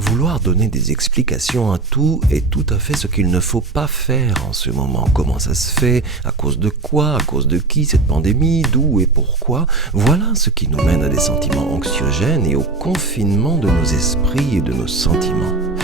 Vouloir donner des explications à tout est tout à fait ce qu'il ne faut pas faire en ce moment. Comment ça se fait? À cause de quoi? À cause de qui cette pandémie? D'où et pourquoi? Voilà ce qui nous mène à des sentiments anxiogènes et au confinement de nos esprits et de nos sentiments.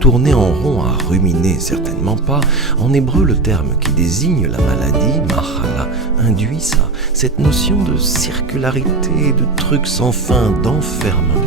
Tourner en rond à ruminer, certainement pas. En hébreu, le terme qui désigne la maladie, machala, induit ça, cette notion de circularité, de trucs sans fin, d'enfermement.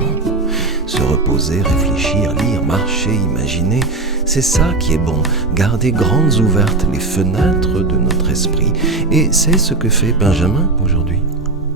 Se reposer, réfléchir, lire, marcher, imaginer, c'est ça qui est bon. Garder grandes ouvertes les fenêtres de notre esprit. Et c'est ce que fait Benjamin aujourd'hui.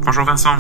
Bonjour Vincent.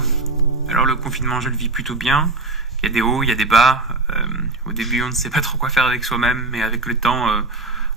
Alors le confinement, je le vis plutôt bien. Il y a des hauts, il y a des bas. Au début, on ne sait pas trop quoi faire avec soi-même, mais avec le temps,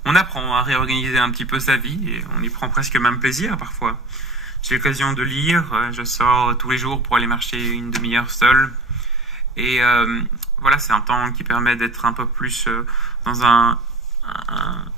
on apprend à réorganiser un petit peu sa vie et on y prend presque même plaisir parfois. J'ai l'occasion de lire, je sors tous les jours pour aller marcher une demi-heure seul. Et voilà, c'est un temps qui permet d'être un peu plus dans un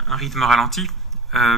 rythme ralenti.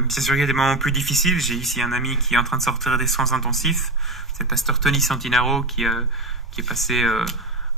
C'est sûr qu'il y a des moments plus difficiles. J'ai ici un ami qui est en train de sortir des soins intensifs. C'est le pasteur Tony Santinaro qui est passé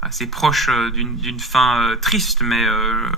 assez proche d'une fin triste, mais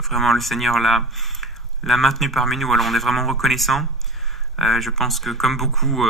vraiment le Seigneur l'a maintenu parmi nous. Alors on est vraiment reconnaissant. Je pense que comme beaucoup,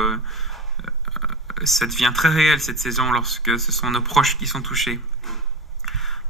ça devient très réel cette saison lorsque ce sont nos proches qui sont touchés.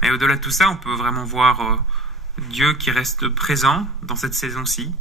Mais au-delà de tout ça, on peut vraiment voir Dieu qui reste présent dans cette saison-ci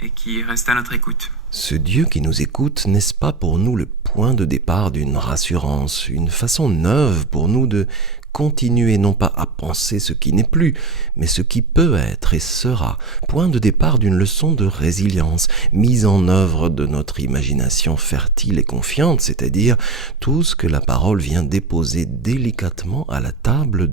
et qui reste à notre écoute. Ce Dieu qui nous écoute, n'est-ce pas pour nous le point de départ d'une rassurance, une façon neuve pour nous de continuer non pas à penser ce qui n'est plus, mais ce qui peut être et sera, point de départ d'une leçon de résilience, mise en œuvre de notre imagination fertile et confiante, c'est-à-dire tout ce que la parole vient déposer délicatement à la table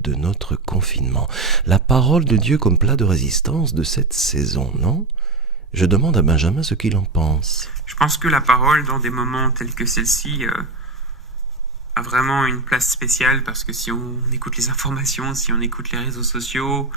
de notre confinement. La parole de Dieu comme plat de résistance de cette saison, non ? Je demande à Benjamin ce qu'il en pense. Je pense que la parole, dans des moments tels que celle-ci, a vraiment une place spéciale parce que si on écoute les informations, si on écoute les réseaux sociaux,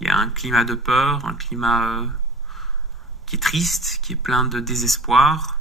il y a un climat de peur, un climat qui est triste, qui est plein de désespoir.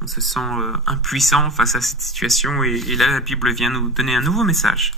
On se sent impuissant face à cette situation et là la Bible vient nous donner un nouveau message.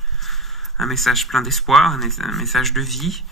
Un message plein d'espoir, un message de vie,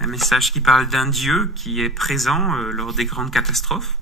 un message qui parle d'un Dieu qui est présent lors des grandes catastrophes,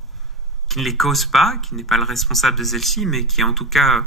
qui ne les cause pas, qui n'est pas le responsable de celle-ci, mais qui est en tout cas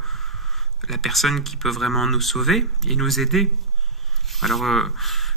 la personne qui peut vraiment nous sauver et nous aider. Alors,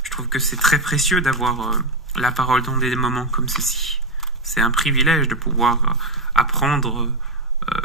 je trouve que c'est très précieux d'avoir la parole dans des moments comme ceci. C'est un privilège de pouvoir apprendre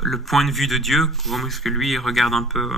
le point de vue de Dieu, comment est-ce que lui regarde un peu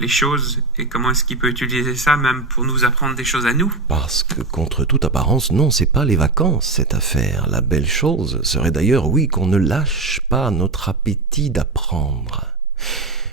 les choses et comment est-ce qu'il peut utiliser ça même pour nous apprendre des choses à nous. Parce que contre toute apparence, non, c'est pas les vacances cette affaire. La belle chose serait d'ailleurs, oui, qu'on ne lâche pas notre appétit d'apprendre.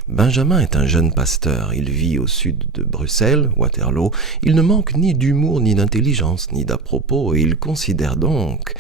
Benjamin est un jeune pasteur, il vit au sud de Bruxelles, Waterloo, il ne manque ni d'humour, ni d'intelligence, ni d'à-propos, et il considère donc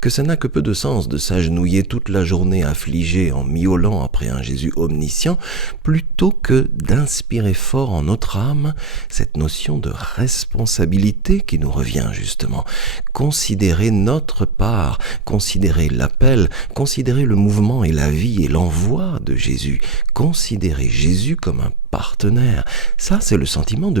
que ça n'a que peu de sens de s'agenouiller toute la journée affligé en miaulant après un Jésus omniscient, plutôt que d'inspirer fort en notre âme cette notion de responsabilité qui nous revient justement. Considérer notre part, considérer l'appel, considérer le mouvement et la vie et l'envoi de Jésus, considérer Jésus comme un partenaire, ça c'est le sentiment de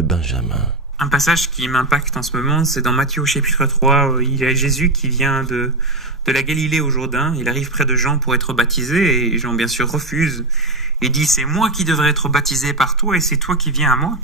Benjamin. Un passage qui m'impacte en ce moment, c'est dans Matthieu chapitre 3. Il y a Jésus qui vient de la Galilée au Jourdain. Il arrive près de Jean pour être baptisé et Jean bien sûr refuse et dit « C'est moi qui devrais être baptisé par toi et c'est toi qui viens à moi ».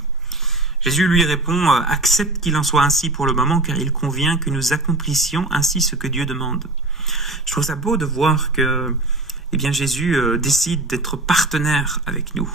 Jésus lui répond « Accepte qu'il en soit ainsi pour le moment car il convient que nous accomplissions ainsi ce que Dieu demande ». Je trouve ça beau de voir que Jésus décide d'être partenaire avec nous.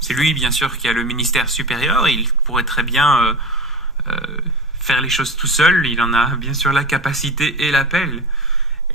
C'est lui, bien sûr, qui a le ministère supérieur. Il pourrait très bien faire les choses tout seul. Il en a, bien sûr, la capacité et l'appel.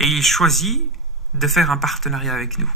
Et il choisit de faire un partenariat avec nous.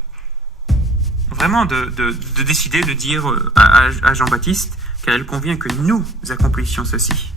Vraiment, de décider de dire à Jean-Baptiste qu'il convient que nous accomplissions ceci.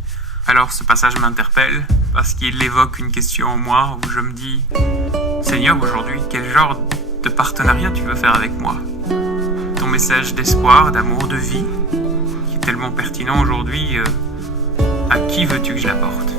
Alors, ce passage m'interpelle parce qu'il évoque une question en moi où je me dis « Seigneur, aujourd'hui, quel genre de partenariat tu veux faire avec moi ?» Ton message d'espoir, d'amour, de vie, qui est tellement pertinent aujourd'hui, à qui veux-tu que je l'apporte ?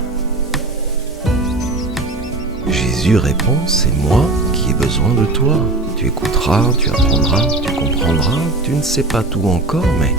Jésus répond, c'est moi qui ai besoin de toi. Tu écouteras, tu apprendras, tu comprendras, tu ne sais pas tout encore, mais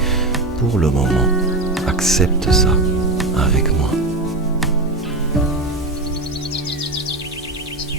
pour le moment, accepte ça avec moi.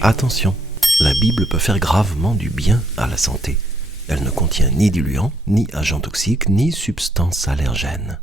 Attention, la Bible peut faire gravement du bien à la santé. Elle ne contient ni diluants, ni agents toxiques, ni substances allergènes.